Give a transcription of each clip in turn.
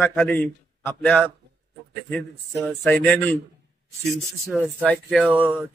मार्गदर्शनाखाली आपल्या सैन्याने सिंधू स्ट्राईक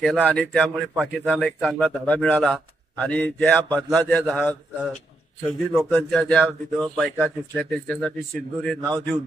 केला आणि त्यामुळे पाकिस्तानला एक चांगला धडा मिळाला आणि ज्या बदला ज्या 26 लोकांच्या ज्या विधवा बायका दिसल्या त्यांच्यासाठी सिंदूर हे नाव देऊन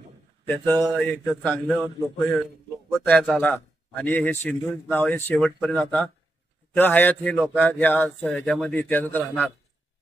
त्याचं एक चांगलं लोक तयार झाला आणि हे सिंदूर नाव हे शेवटपर्यंत आता हयात हे लोक ह्याच्यामध्ये इतिहासात राहणार।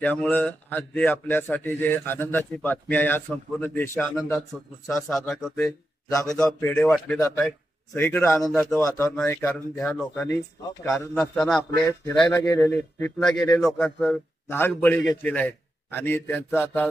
त्यामुळं आज जे आपल्यासाठी जे आनंदाची बातमी आहे, आज संपूर्ण देश आनंदात उत्साह साजरा करतोय। जागोजाग पेढे वाटले जात आहेत, सगळीकडे आनंदाचं वातावरण आहे। कारण ह्या लोकांनी कारण नसताना आपले फिरायला गेलेले ट्रिपला गेलेले लोकांचं नाहक बळी घेतलेला आहे आणि त्यांचं आता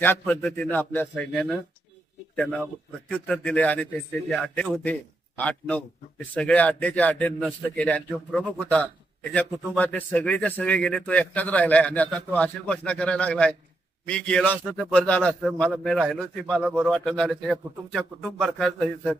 त्याच पद्धतीनं आपल्या सैन्यानं त्यांना प्रत्युत्तर दिले आणि त्यांचे जे अड्डे होते 8-9 ते सगळे अड्डे नष्ट केले आणि जो प्रमुख होता त्याच्या कुटुंबातले सगळेच्या सगळे गेले, तो एकटाच राहिलाय आणि आता तो अशी घोषणा करायला लागलाय मी गेलो असतो तर बरं झालं असतं, मला मी राहिलो ते मला बरं वाटत झालं। त्याच्या कुटुंब बरखास्त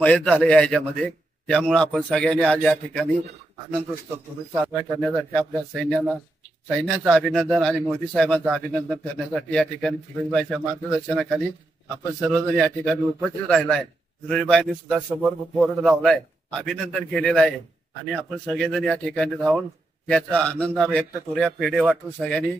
मयत झाले याच्यामध्ये। त्यामुळे आपण सगळ्यांनी आज या ठिकाणी आनंदोत्सव साजरा करण्यासाठी आपल्या सैन्याचं अभिनंदन आणि मोदी साहेबांचं अभिनंदन करण्यासाठी या ठिकाणी सुरेशबाईच्या मार्गदर्शनाखाली आपण सर्वजण या ठिकाणी उपस्थित राहिलाय। सुरेशबाईंनी सुद्धा समोर बोर्ड लावलाय, अभिनंदन केलेलं आहे आणि आपण सगळेजण या ठिकाणी राहून त्याचा आनंद व्यक्त करूया, पेढे वाटून सगळ्यांनी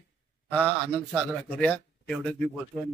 हा आनंद साजरा करूया। एवढंच मी बोलतोय।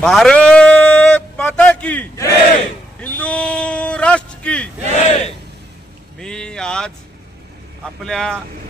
भारत माता की जय, हिंदू राष्ट्र की जय। मी आज आपल्या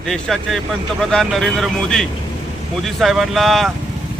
देशाचे पंतप्रधान नरेंद्र मोदी साहेबांना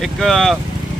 एक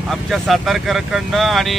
आमच्या सातारकरांकडनं आणि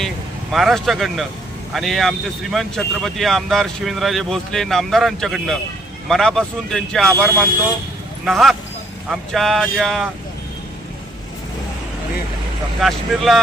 महाराष्ट्राकडनं आणि आमचे श्रीमंत छत्रपती आमदार शिवेंद्रराजे भोसले नामदारांच्याकडनं मनापासून त्यांचे आभार मानतो। नाहक आमच्या ज्या काश्मीरला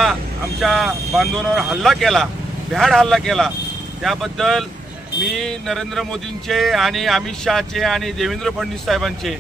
आमच्या बांधवांवर हल्ला केला, भ्याड हल्ला केला, त्याबद्दल मी नरेंद्र मोदींचे आणि अमित शहाचे आणि देवेंद्र फडणवीस साहेबांचे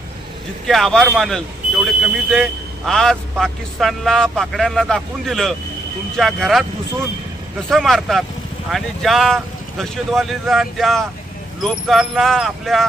जितके आभार मानल तेवढे कमीच आहे। आज पाकिस्तानला पाकड्यांना दाखवून दिलं तुमच्या घरात घुसून कसं मारतात आणि ज्या दहशतवाद्यांना त्या लोकांना आपल्या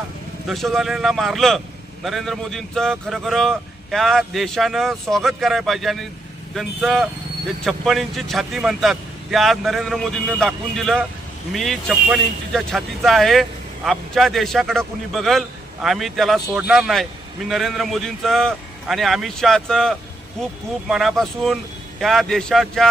दहशतवाद्यांना मारलं, नरेंद्र मोदींचं खरं या देशानं स्वागत करायला पाहिजे आणि त्यांचं जे 56 इंची छाती म्हणतात ते आज नरेंद्र मोदींनी दाखवून दिलं। मी 56 इंचीच्या छातीचा आहे, आमच्या देशाकडे कुणी बघल आम्ही त्याला सोडणार नाही। मी नरेंद्र मोदींचं आणि अमित शहाचं खूप मनापासून या देशाच्या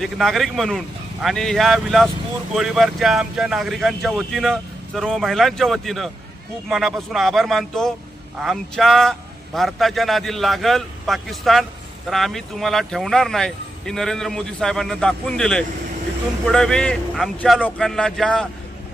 एक नागरिक म्हणून आणि ह्या विलासपूर गोळीबारच्या आमच्या नागरिकांच्या वतीनं सर्व महिलांच्या वतीनं खूप मनापासून आभार मानतो। आमच्या भारताच्या नादी लागल पाकिस्तान तर आम्ही तुम्हाला ठेवणार नाही हे नरेंद्र मोदी साहेबांना दाखवून दिलंय। इथून पुढे बी आमच्या लोकांना ज्या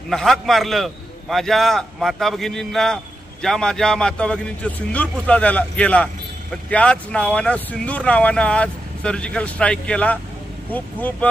नाहक मारलं, माझ्या माता भगिनींना ज्या माझ्या माता भगिनींचे सिंदूर पुसला गेला, पण त्याच नावानं सिंदूर नावानं आज सर्जिकल स्ट्राईक केला। खूप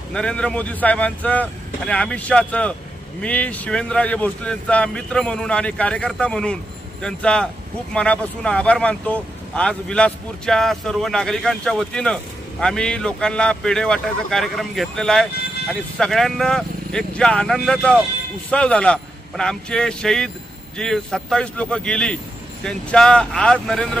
नरेंद्र मोदी साहेबांचं आणि अमित शहाचं मी शिवेंद्रराजे भोसलेंचा मित्र म्हणून आणि कार्यकर्ता म्हणून त्यांचा खूप मनापासून आभार मानतो। आज विलासपूरच्या सर्व नागरिकांच्या वतीनं आम्ही लोकांना पेढे वाटायचा कार्यक्रम घेतलेला आहे आणि सगळ्यांना एक ज्या आनंदाचा उत्सव झाला, पण आमचे शहीद जी 27 लोक गेली त्यांचा आज नरेंद्र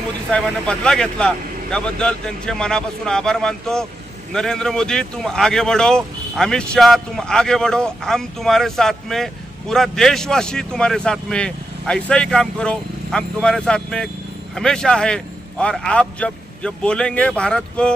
मोदी साहेबांनी बदला घेतला, त्याबद्दल त्यांचे मनापासून आभार मानतो। नरेंद्र मोदी तुम आगे बढ़ो, अमित शाह तुम आगे बढ़ो, हम तुम्हारे साथ में, पूरा देशवासी तुम्हारे साथ में, ऐसा ही काम करो, हम तुम्हारे साथ में हमेशा है। और आप जब बोलेंगे भारत को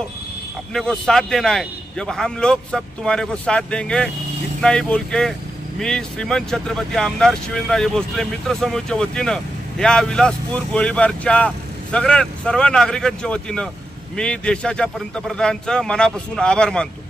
अपने को साथ देना है, जब हम लोग सब तुम्हारे को साथ देंगे, इतना ही बोल के मी श्रीमंत छत्रपती आमदार शिवेंद्रराजे भोसले मित्र समूहाच्या वतीनं या विलासपूर गोळीबारच्या सर्व नागरिकांच्या वतीनं मी देशाच्या पंतप्रधानांचं मनापासून आभार मानतो।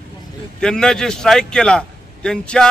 त्यांना जे स्ट्राईक केला त्यांच्या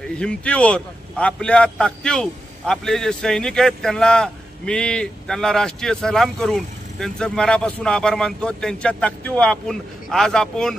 हिमतीवर आपल्या ताकदीवर आपले जे सैनिक आहेत त्यांना राष्ट्रीय सलाम करून त्यांचं मनापासून आभार मानतो। त्यांच्या ताकदीवर आज आपण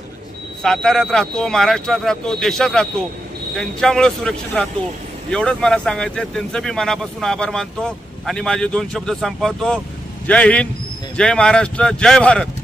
साताऱ्यात राहतो, महाराष्ट्रात राहतो, देशात राहतो, त्यांच्यामुळे सुरक्षित राहतो। एवढंच मला सांगायचंय। त्यांचं बी मनापासून आभार मानतो आणि माझे 2 शब्द संपवतो। जय हिंद, जय महाराष्ट्र, जय भारत।